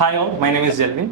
Hi all, my name is Jelvin.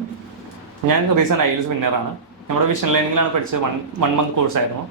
ഞാൻ recent IELTS വിന്നറാണ്. നമ്മുടെ വിഷൻ ലേണിംഗിലാണ് പഠിച്ചത്. വൺ മന്ത് കോഴ്സായിരുന്നു.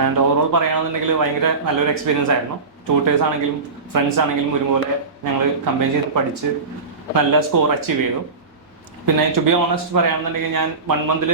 ആൻഡ് ഓവറോൾ പറയുകയാണെന്നുണ്ടെങ്കിൽ ഭയങ്കര നല്ലൊരു എക്സ്പീരിയൻസ് ആയിരുന്നു. ട്യൂട്ടേഴ്സ് ആണെങ്കിലും ഫ്രണ്ട്സ് ആണെങ്കിലും ഒരുപോലെ ഞങ്ങൾ കമ്പൈൻ ചെയ്ത് പഠിച്ച് നല്ല സ്കോർ അച്ചീവ് ചെയ്തു. പിന്നെ ടു ബി ഓണസ്റ്റ് പറയുകയാണെന്നുണ്ടെങ്കിൽ ഞാൻ 1 മന്തിൽ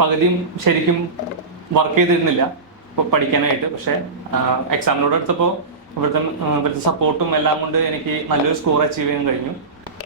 പകുതിയും ശരിക്കും വർക്ക് ചെയ്തിരുന്നില്ല ഇപ്പോൾ പഠിക്കാനായിട്ട്. പക്ഷേ എക്സാമിനോട് എടുത്തപ്പോൾ ഇവിടുത്തെ സപ്പോർട്ടും എല്ലാം കൊണ്ട് എനിക്ക് നല്ലൊരു സ്കോർ അച്ചീവ് ചെയ്യാൻ കഴിഞ്ഞു.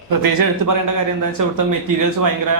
പ്രത്യേകിച്ച് എടുത്ത് പറയേണ്ട കാര്യം എന്താണെന്ന് വെച്ചാൽ ഇവിടുത്തെ മെറ്റീരിയൽസ് ഭയങ്കര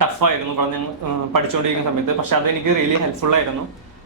ടഫായിരുന്നു ഞങ്ങൾ പഠിച്ചുകൊണ്ടിരിക്കുന്ന സമയത്ത്. പക്ഷെ അതെനിക്ക് റിയലി ഹെൽപ്ഫുൾ ആയിരുന്നു.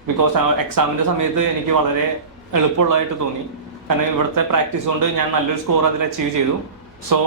ബിക്കോസ് എക്സാമിൻ്റെ സമയത്ത് എനിക്ക് വളരെ എളുപ്പമുള്ളതായിട്ട് തോന്നി. കാരണം ഇവിടുത്തെ പ്രാക്ടീസ് കൊണ്ട് ഞാൻ നല്ലൊരു സ്കോർ അതിൽ അച്ചീവ് ചെയ്തു. സോ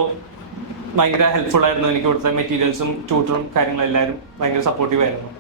ഭയങ്കര ഹെൽപ്ഫുൾ ആയിരുന്നു എനിക്ക് ഇവിടുത്തെ മെറ്റീരിയൽസും ട്യൂട്ടറും കാര്യങ്ങളും എല്ലാവരും ഭയങ്കര സപ്പോർട്ടീവ് ആയിരുന്നു.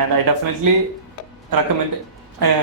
And I definitely recommend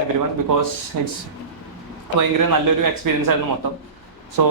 every one because it's ഭയങ്കര നല്ലൊരു എക്സ്പീരിയൻസ് ആയിരുന്നു മൊത്തം. സോ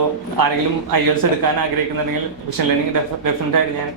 ആരെങ്കിലും IELTS എടുക്കാൻ ആഗ്രഹിക്കുന്നുണ്ടെങ്കിൽ വിഷൻ ലേണിംഗ് ഡെഫിനറ്റായിട്ട് ഞാൻ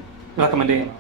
റെക്കമെൻഡ് ചെയ്യുന്നു.